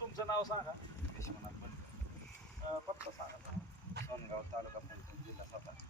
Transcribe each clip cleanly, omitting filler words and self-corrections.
तुमचं नाव सांगा. विश्वनाथ पण पत्ता सांगा. सोनगाव तालुका फलटण जिल्हा सातारा.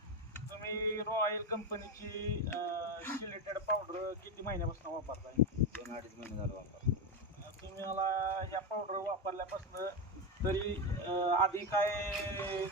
तुम्ही रॉयल कंपनीची सिलेटेड पावडर किती महिन्यापासून वापरताय? 2-2.5 महिने झालं वापर. तुम्ही मला ह्या पावडर वापरल्यापासून तरी आधी काय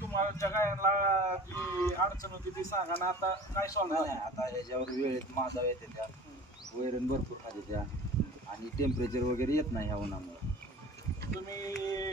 तुम्हाला गायांना जी अडचण होती ती सांगा ना, आता काय सॉल्व्ह नाही आता ह्याच्यावर वेळेत माझा येते त्या वैरण भरपूर खाली त्या आणि टेम्परेचर वगैरे येत नाही ह्या उन्हामुळे. तुम्ही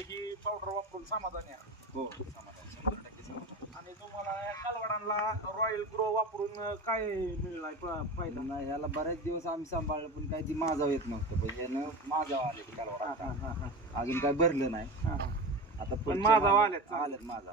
ही पावडर वापरून समाधानी आहात? हो समाधान 100% समाधान. आणि तुम्हाला या कालवडांना रॉयल ग्रो वापरून काय मिळालाय फायदा? नाही ह्याला बरेच दिवस आम्ही सांभाळलं पण काही ती माझा येत नव्हतं, पण यानं माझा आले की कालवडा अजून काय भरलं नाही. आता पण माझा आलेत आलेत माझा.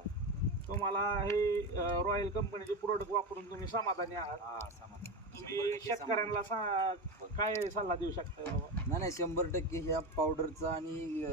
तुम्हाला हे रॉयल कंपनीचे प्रोडक्ट वापरून तुम्ही समाधानी आहात? हा समाधान. तुम्ही शेतकऱ्यांना काय सल्ला देऊ शकता बाबा? नाही 100% ह्या पावडरचा आणि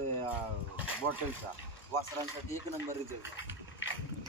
बॉटलचा वासरांसाठी एक नंबर रिझल्ट.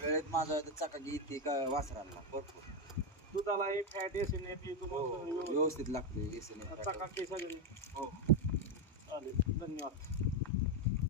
वेळेत माझा चकाकी येते का वासरांना भरपूर. दुधाला एक फॅट एसिन येते तुम्हाला व्यवस्थित लागते. चकाकी सगळी. हो चालेल, धन्यवाद.